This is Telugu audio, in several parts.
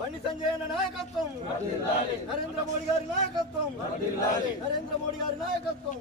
బండి సంజయ్ నాయకత్వం, నరేంద్ర మోడీ గారి నాయకత్వం, నరేంద్ర మోడీ గారి నాయకత్వం.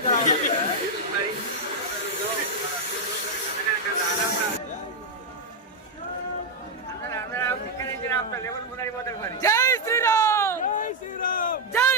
జై శ్రీరామ్, జై శ్రీరామ్, జై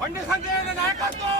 బండి సంజయ్ నాయకత్వం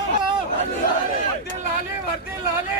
వర్ధిల్లాలి వర్ధిల్లాలి.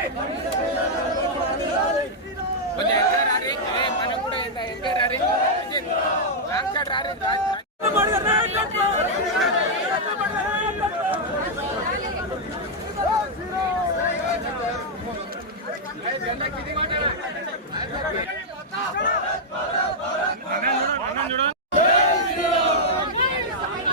మనం కూడా ఎంకరారి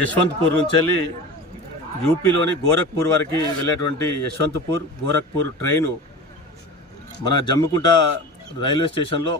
యశ్వంత్పూర్ నుంచి వెళ్ళి యూపీలోని గోరఖ్పూర్ వరకు వెళ్ళేటువంటి యశ్వంత్పూర్ గోరఖ్పూర్ ట్రైను మన జమ్మికుంట రైల్వే స్టేషన్లో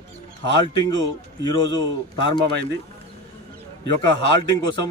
హాల్టింగ్ ఈరోజు ప్రారంభమైంది. ఈ యొక్క హాల్టింగ్ కోసం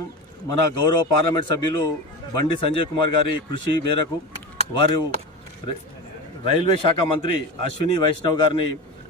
మన గౌరవ పార్లమెంట్ సభ్యులు బండి సంజయ్ కుమార్ గారి కృషి మేరకు వారు రైల్వే శాఖ మంత్రి అశ్విని వైష్ణవ్ గారిని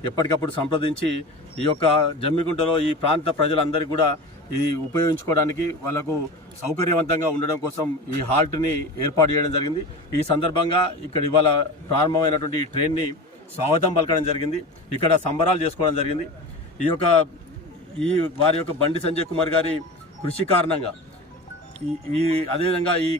ఎప్పటికప్పుడు సంప్రదించి ఈ యొక్క జమ్మికుంటలో ఈ ప్రాంత ప్రజలందరికీ కూడా ఇది ఉపయోగించుకోవడానికి వాళ్ళకు సౌకర్యవంతంగా ఉండడం కోసం ఈ హాల్ట్ని ఏర్పాటు చేయడం జరిగింది. ఈ సందర్భంగా ఇక్కడ ఇవాళ ప్రారంభమైనటువంటి ఈ ట్రైన్ని స్వాగతం పలకడం జరిగింది. ఇక్కడ సంబరాలు చేసుకోవడం జరిగింది. ఈ వారి యొక్క బండి సంజయ్ కుమార్ గారి కృషి కారణంగా అదేవిధంగా ఈ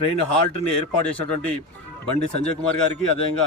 ట్రైన్ హాల్ట్ని ఏర్పాటు చేసినటువంటి బండి సంజయ్ కుమార్ గారికి, అదేవిధంగా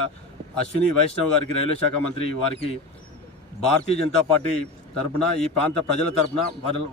అశ్విని వైష్ణవ్ గారికి, రైల్వే శాఖ మంత్రి వారికి భారతీయ జనతా పార్టీ తరఫున ఈ ప్రాంత ప్రజల తరఫున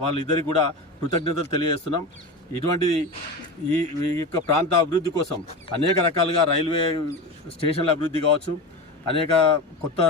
వాళ్ళిద్దరికి కూడా కృతజ్ఞతలు తెలియజేస్తున్నాం. ఇటువంటిది ఈ యొక్క ప్రాంత అభివృద్ధి కోసం అనేక రకాలుగా రైల్వే స్టేషన్ల అభివృద్ధి కావచ్చు, అనేక కొత్త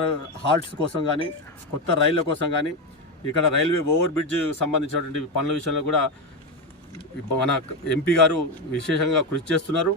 హాల్ట్స్ కోసం కానీ, కొత్త రైళ్ల కోసం కానీ, ఇక్కడ రైల్వే ఓవర్ బ్రిడ్జ్ సంబంధించినటువంటి పనుల విషయంలో కూడా మన ఎంపీ గారు విశేషంగా కృషి చేస్తున్నారు.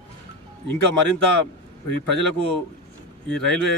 ఇంకా మరింత ఈ ప్రజలకు ఈ రైల్వే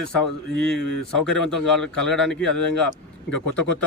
ఈ సౌకర్యవంతం కలగడానికి, అదేవిధంగా ఇంకా కొత్త కొత్త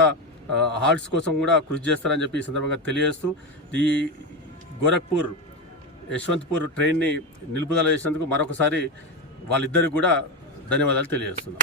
హాల్ట్స్ కోసం కూడా కృషి చేస్తారని చెప్పి ఈ సందర్భంగా తెలియజేస్తూ ఈ గోరఖ్పూర్ యశ్వంత్పూర్ ట్రైన్ని నిలుపుదల చేసినందుకు మరొకసారి వాళ్ళిద్దరికి కూడా ధన్యవాదాలు తెలియజేస్తున్నాం.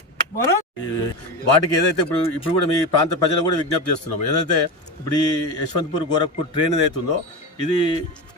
వాటికి ఏదైతే ఇప్పుడు కూడా మీ ప్రాంత ప్రజలు కూడా విజ్ఞప్తి చేస్తున్నాం, ఏదైతే ఇప్పుడు ఈ యశ్వంత్పూర్ గోరఖ్పూర్ ట్రైన్ ఏదైతుందో ఇది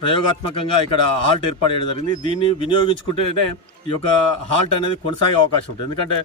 ప్రయోగాత్మకంగా ఇక్కడ హాల్ట్ ఏర్పాటు చేయడం జరిగింది. దీన్ని వినియోగించుకుంటేనే ఈ యొక్క హాల్ట్ అనేది కొనసాగే అవకాశం ఉంటుంది. ఎందుకంటే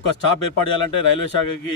ఒక స్టాప్ ఏర్పాటు చేయాలంటే రైల్వే శాఖకి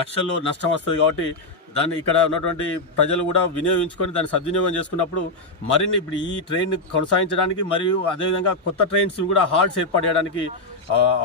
లక్షల్లో నష్టం వస్తుంది. కాబట్టి దాన్ని ఇక్కడ ఉన్నటువంటి ప్రజలు కూడా వినియోగించుకొని దాన్ని సద్వినియోగం చేసుకున్నప్పుడు మరిన్ని ఇప్పుడు ఈ ట్రైన్ కొనసాగించడానికి మరియు అదేవిధంగా కొత్త ట్రైన్స్ కూడా హాల్ట్స్ ఏర్పాటు చేయడానికి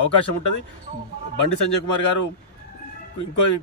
అవకాశం ఉంటుంది. బండి సంజయ్ కుమార్ గారు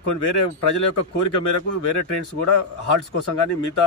కొన్ని వేరే ప్రజల యొక్క కోరిక మేరకు వేరే ట్రైన్స్ కూడా హాల్ట్స్ కోసం కానీ మిగతా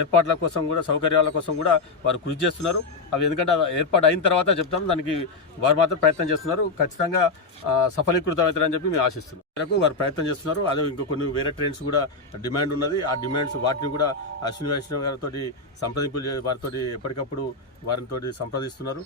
ఏర్పాట్ల కోసం కూడా సౌకర్యాల కోసం కూడా వారు కృషి చేస్తున్నారు. అవి ఎందుకంటే ఏర్పాటు అయిన తర్వాత చెప్తాం, దానికి వారు మాత్రం ప్రయత్నం చేస్తున్నారు. ఖచ్చితంగా సఫలీకృతం అవుతారని చెప్పి మేము ఆశిస్తున్నాం. మేరకు వారు ప్రయత్నం చేస్తున్నారు. అదే ఇంకా కొన్ని వేరే ట్రైన్స్ కూడా డిమాండ్ ఉన్నది. ఆ డిమాండ్స్ వాటిని కూడా అశ్విని వైష్ణవ్ గారితో సంప్రదింపులు వారితో ఎప్పటికప్పుడు వారితో సంప్రదిస్తున్నారు.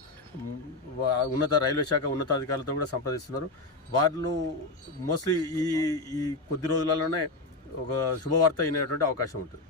రైల్వే శాఖ ఉన్నతాధికారులతో కూడా సంప్రదిస్తున్నారు. వాళ్ళు మోస్ట్లీ ఈ కొద్ది రోజులలోనే ఒక శుభవార్త అయినటువంటి అవకాశం ఉంటుంది.